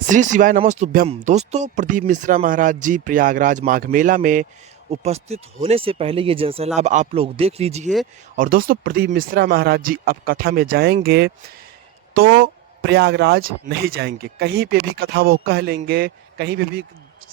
श्री शिवाय नमस्तुभ्यम। दोस्तों, प्रदीप मिश्रा महाराज जी प्रयागराज माघ मेला में उपस्थित होने से पहले ये जनसैलाब आप लोग देख लीजिए। और दोस्तों, प्रदीप मिश्रा महाराज जी अब कथा में जाएंगे तो प्रयागराज नहीं जाएंगे। कहीं पे भी कथा वो कह लेंगे, कहीं पे भी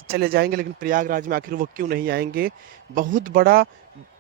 चले जाएंगे, लेकिन प्रयागराज में आखिर वो क्यों नहीं आएंगे? बहुत बड़ा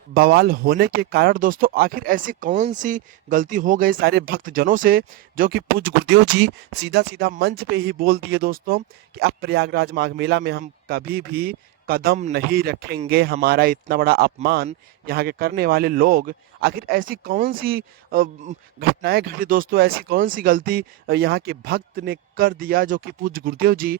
बवाल होने के कारण दोस्तों, आखिर ऐसी कौन सी गलती हो गई सारे भक्तजनों से, जो कि पूज्य गुरुदेव जी सीधा सीधा मंच पे ही बोल दिए दोस्तों कि अब प्रयागराज माघ मेला में हम कभी भी कदम नहीं रखेंगे। हमारा इतना बड़ा अपमान यहाँ के करने वाले लोग, आखिर ऐसी कौन सी घटनाएं घटी दोस्तों, ऐसी कौन सी गलती यहाँ के भक्त ने कर दिया, जो कि पूज्य गुरुदेव जी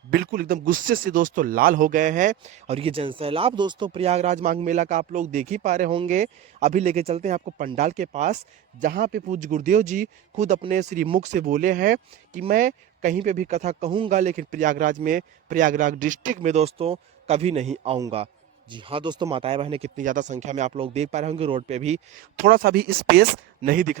बिल्कुल एकदम गुस्से से दोस्तों लाल हो गए हैं। और ये जनसैलाब दोस्तों प्रयागराज माघ मेला का आप लोग देख ही पा रहे होंगे। अभी लेके चलते हैं आपको पंडाल के पास, जहाँ पे पूज्य गुरुदेव जी खुद अपने श्री मुख से बोले हैं कि मैं कहीं पे भी कथा कहूंगा, लेकिन प्रयागराज डिस्ट्रिक्ट में दोस्तों कभी नहीं आऊंगा। जी हाँ दोस्तों, माताएं बहनें कितनी ज़्यादा संख्या में आप लोग देख पा रहे होंगे। रोड पे भी थोड़ा सा भी स्पेस नहीं दिख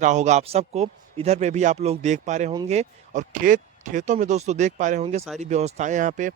रहा होगा आप सबको। इधर पे भी आप लोग देख पा रहे होंगे, और खेतों में दोस्तों देख पा रहे होंगे। सारी व्यवस्थाएं यहाँ पे,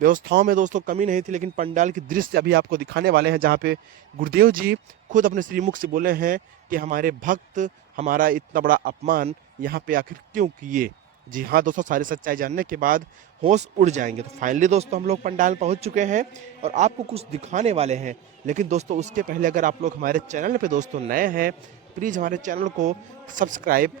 व्यवस्थाओं में दोस्तों कमी नहीं थी, लेकिन पंडाल की दृश्य अभी आपको दिखाने वाले हैं, जहाँ पे गुरुदेव जी खुद अपने श्रीमुख से बोले हैं कि हमारे भक्त हमारा इतना बड़ा अपमान यहाँ पे आखिर क्यों किए। जी हाँ दोस्तों, सारी सच्चाई जानने के बाद होश उड़ जाएंगे। तो फाइनली दोस्तों हम लोग पंडाल पहुंच चुके हैं और आपको कुछ दिखाने वाले हैं। लेकिन दोस्तों उसके पहले अगर आप लोग हमारे चैनल पे दोस्तों नए हैं, प्लीज़ हमारे चैनल को सब्सक्राइब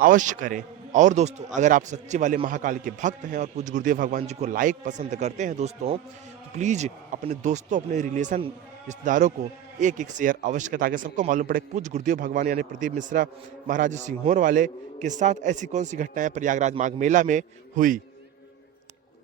अवश्य करें। और दोस्तों, अगर आप सच्चे वाले महाकाल के भक्त हैं और पूज्य गुरुदेव भगवान जी को लाइक पसंद करते हैं दोस्तों, तो प्लीज़ अपने दोस्तों, अपने रिलेशन, रिश्तेदारों को एक एक शेयर अवश्य करें, ताकि सबको मालूम पड़े पूज्य गुरुदेव भगवान यानी प्रदीप मिश्रा महाराज सिंहोर वाले के साथ ऐसी कौन सी घटनाएं प्रयागराज माघ मेला में हुई।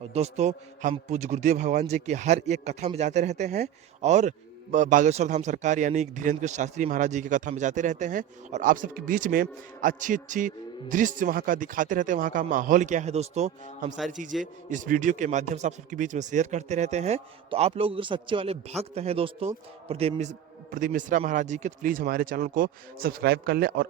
और दोस्तों, हम पूज्य गुरुदेव भगवान जी की हर एक कथा में जाते रहते हैं, और बागेश्वर धाम सरकार यानी धीरेन्द्र शास्त्री महाराज जी की कथा में जाते रहते हैं, और आप सबके बीच में अच्छी अच्छी दृश्य वहाँ का दिखाते रहते हैं। वहाँ का माहौल क्या है दोस्तों, हम सारी चीज़ें इस वीडियो के माध्यम से आप सबके बीच में शेयर करते रहते हैं। तो आप लोग अगर सच्चे वाले भक्त हैं दोस्तों प्रदीप मिश्रा महाराज जी के, तो प्लीज़ हमारे चैनल को सब्सक्राइब कर लें, और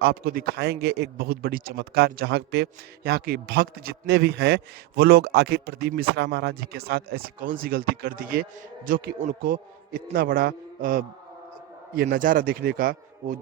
आपको दिखाएंगे एक बहुत बड़ी चमत्कार, जहाँ पे यहाँ के भक्त जितने भी हैं वो लोग आखिर प्रदीप मिश्रा महाराज जी के साथ ऐसी कौन सी गलती कर दी है, जो कि उनको इतना बड़ा ये नज़ारा देखने का वो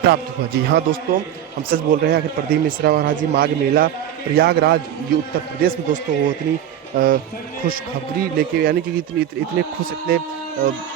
प्राप्त हुआ। जी हाँ दोस्तों, हम सच बोल रहे हैं। आखिर प्रदीप मिश्रा महाराज जी माघ मेला प्रयागराज, ये उत्तर प्रदेश में दोस्तों, वो इतनी खुशखबरी लेके, यानी कि इतने खुश, इतने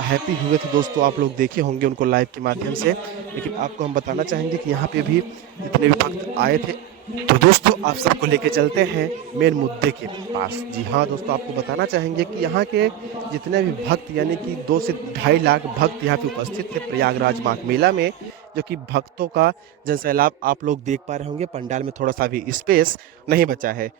हैप्पी हुए थे दोस्तों। आप लोग देखे होंगे उनको लाइव के माध्यम से। लेकिन आपको हम बताना चाहेंगे कि यहाँ पे भी जितने भी भक्त आए थे, तो दोस्तों आप सबको लेके चलते हैं मेन मुद्दे के पास। जी हाँ दोस्तों, आपको बताना चाहेंगे कि यहाँ के जितने भी भक्त, यानी कि 2 से ढाई लाख भक्त यहाँ पे उपस्थित थे प्रयागराज माघ मेला में, जो कि भक्तों का जनसैलाब आप लोग देख पा रहे होंगे। पंडाल में थोड़ा सा भी स्पेस नहीं बचा है।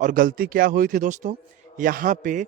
और गलती क्या हुई थी दोस्तों, यहाँ पे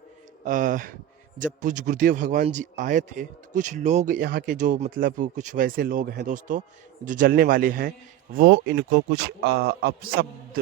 जब पूज्य गुरुदेव भगवान जी आए थे, तो कुछ लोग यहाँ के, जो मतलब कुछ वैसे लोग हैं दोस्तों जो जलने वाले हैं, वो इनको कुछ अपशब्द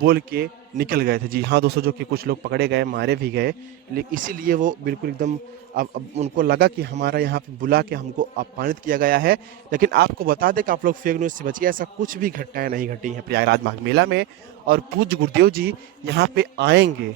बोल के निकल गए थे। जी हाँ दोस्तों, जो कि कुछ लोग पकड़े गए, मारे भी गए। लेकिन इसीलिए वो बिल्कुल एकदम, अब उनको लगा कि हमारा यहाँ पे बुला के हमको अपमानित किया गया है। लेकिन आपको बता दें कि आप लोग फेक न्यूज़ से बचिए, ऐसा कुछ भी घटनाएं नहीं घटी हैं प्रयागराज माघ मेला में। और पूज्य गुरुदेव जी यहाँ पे आएंगे,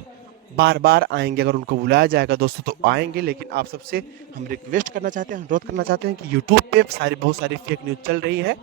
बार बार आएंगे। अगर उनको बुलाया जाएगा दोस्तों तो आएंगे। लेकिन आप सबसे हम रिक्वेस्ट करना चाहते हैं, अनुरोध करना चाहते हैं कि यूट्यूब पे बहुत सारी फेक न्यूज़ चल रही है।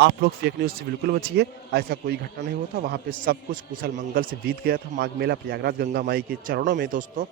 आप लोग फेक न्यूज़ से बिल्कुल बचिए। ऐसा कोई घटना नहीं हुआ था। वहाँ पे सब कुछ कुशल मंगल से बीत गया था माघ मेला प्रयागराज गंगा माई के चरणों में दोस्तों।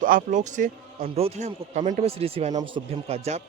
तो आप लोग से अनुरोध है, हमको कमेंट में श्री शिवाय नाम शुभ्यम का जाप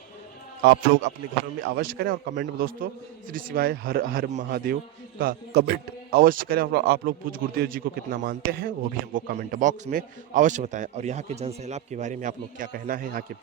आप लोग अपने घरों में अवश्य करें, और कमेंट में दोस्तों श्री शिवाय हर हर महादेव का कमेंट अवश्य करें। और आप लोग पूज्य गुरुदेव जी को कितना मानते हैं वो भी हमको कमेंट बॉक्स में अवश्य बताएं। और यहाँ के जनसैलाब के बारे में आप लोग क्या कहना है, यहाँ के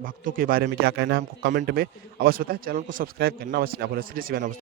भक्तों के बारे में क्या कहना है, हमको कमेंट में अवश्य बताएं। चैनल को सब्सक्राइब करना अवश्य ना भूलें। श्री शिवाय नमस्ते।